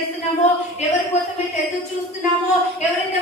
చేస్తున్నామో, ఎవరి కోసమైతే ఎదురు చూస్తున్నామో, ఎవరైతే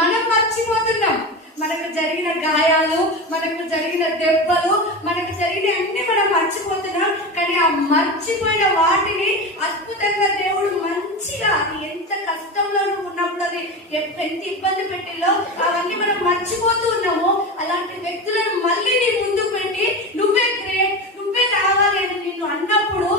మనం మర్చిపోతున్నాం. మనకు జరిగిన గాయాలు, మనకు జరిగిన దెబ్బలు, మనకు జరిగిన అన్ని మనం మర్చిపోతున్నాం. కానీ ఆ మర్చిపోయిన వాటిని అద్భుతంగా దేవుడు మంచిగా, ఎంత కష్టంలో ఉన్నప్పుడు అది ఎంత ఇబ్బంది పెట్టిలో అవన్నీ మనం మర్చిపోతూ ఉన్నాము. అలాంటి వ్యక్తులను మళ్ళీ నీ ముందుకు పెట్టి నువ్వే గ్రేట్, నువ్వే కావాలి అని నిన్ను అన్నప్పుడు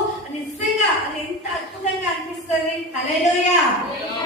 నిజంగా అది ఎంత అద్భుతంగా అనిపిస్తుంది. హల్లెలూయా,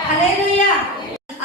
హల్లెలూయా.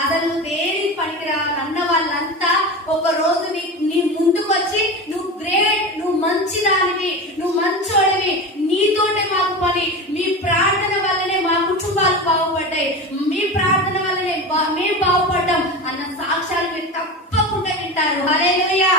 అసలు దేని పనికిరా అన్న వాళ్ళంతా ఒక రోజు నీ ముందుకు వచ్చి నువ్వు గ్రేట్, నువ్వు మంచి దానివి, నువ్వు మంచోడివి, నీతోటే మాకు పని, మీ ప్రార్థన వల్లనే మా కుటుంబాలు బాగుపడ్డాయి, మీ ప్రార్థన వల్లనే మేము బాగుపడ్డాం అన్న సాక్ష్యాలు మీరు తప్పకుండా వింటారు. హల్లెలూయా,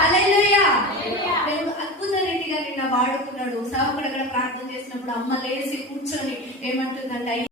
హల్లెలూయా. దేవుడు అద్భుత రీతిగా నిన్న వాడుకున్నాడు. సేవకుడు అక్కడ ప్రార్థన చేసినప్పుడు అమ్మ లేచి కూర్చొని ఏమంటుందంటే,